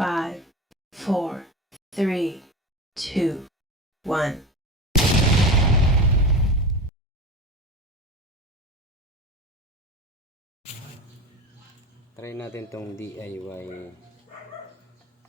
5, 4, 3, 2, 1. Try natin tong DIY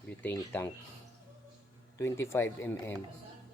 butane tank 25 mm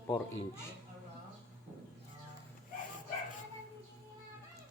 4 inch.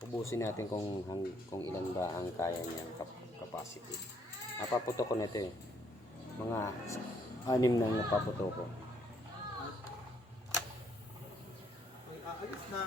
Ubusin natin kung ilan ba ang kaya niyang capacity. Napaputo ko nito eh. Mga 6 na napaputo ko. Ay, aalis na.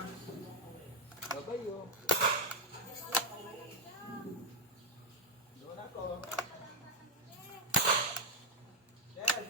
Babay oh. Doon ako. Sel!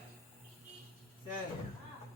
Sel!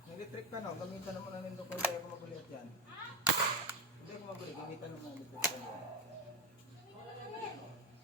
Electric pa no? Gamitan naman na nito kung hindi ako magulit yan. Hindi ako magulit. Gamitan naman na electric fan yan.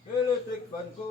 Electric fan ko!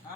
Ha?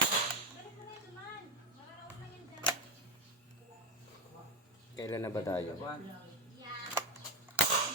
Kailan na ba tayo? Hindi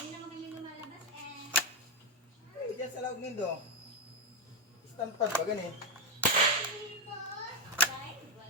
na kami lumalabas eh. Eh, dyan sa loob nindo. Stand pad ba gani?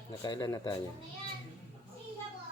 Nakailan na tayo?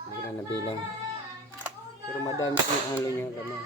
Hindi na nabilang. Pero madami yung halo niya laman.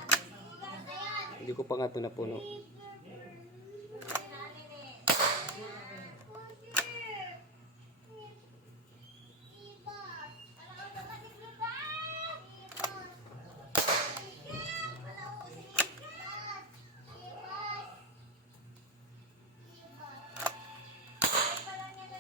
Hindi ko pa nga ito napuno.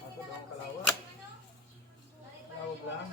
Ako daw ang kalawag. Kalawag lang.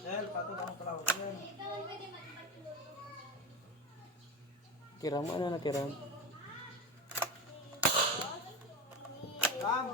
Sel, pato daw ang kalawag yan. Tiram, ano na tiram? Ram!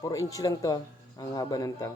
Puro inch lang to ah, ang haba ng tank.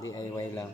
DIY lang.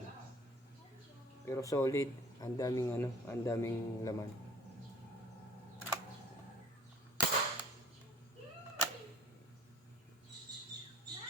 Pero solid, ang daming laman.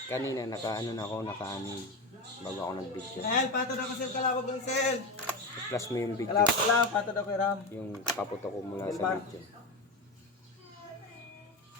Kanina naka-anim bago ako nag-video. Sel, pato daw ko sel kalawag ng sel. Plus mo yung video, Kalawag lang, pato daw kay Ram. yung paputo ko mula sa video.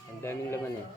Ang daming laman eh.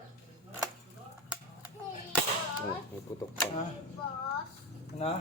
Oh, may putok pa. Ha? Ano?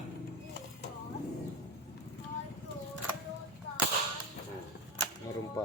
Meron pa.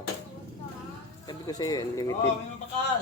Sabi ko sa'yo, Oh, unlimited. may mapakal.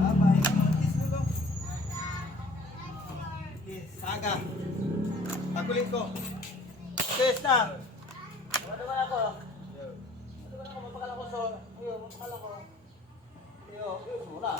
Ah, bahay ka mga kiss mo daw. Kiss, saga. Pakulit ko. Kiss na. Ano ba ako? Ano ba ako? Mapakal ako so. Ayun, mapakal ako. Ayun, mura.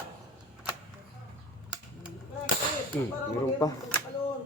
Meron pa. Palon.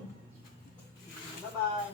Bye-bye.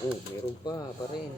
Oh, meron pa rin.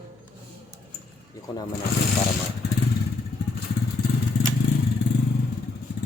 Yung naman natin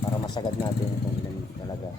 para masagad natin kung ilan talaga.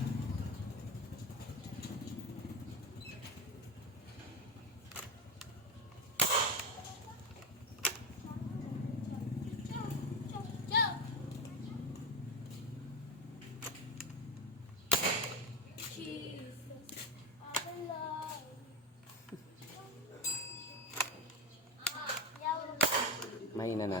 Mahina na.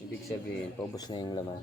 Ibig sabihin, paubos na yung laman.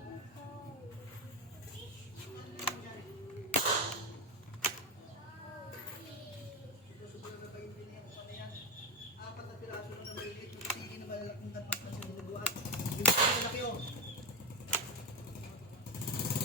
Apat na piraso na maliit. Sige na malalaking kanpas na siya dinuguan. Yung malaki yun.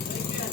Balik mo yan.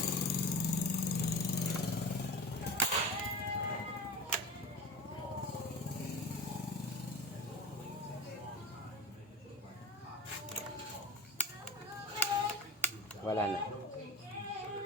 Wala na.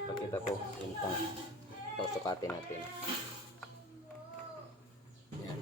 Pakita ko yung tank. Ito, sukatin natin. Yan.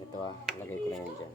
Ito lagay ko lang yan dyan.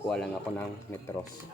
Kuha lang ako ng metros.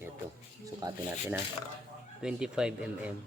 Ito, sukatin natin 25 mm.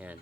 Yan.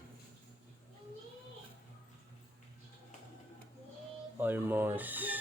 Almost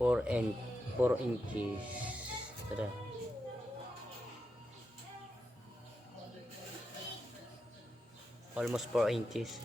4 inches. Tara. Almost 4 inches.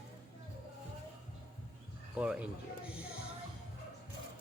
4 inches.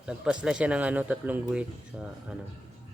Lagpas lang siya ng ano, 3 guhit sa ano.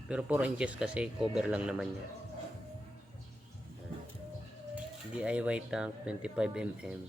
Pero 4 inches kasi cover lang naman niya. DIY tank 25 mm.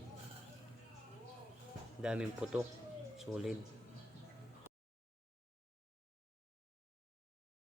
Daming putok, solid.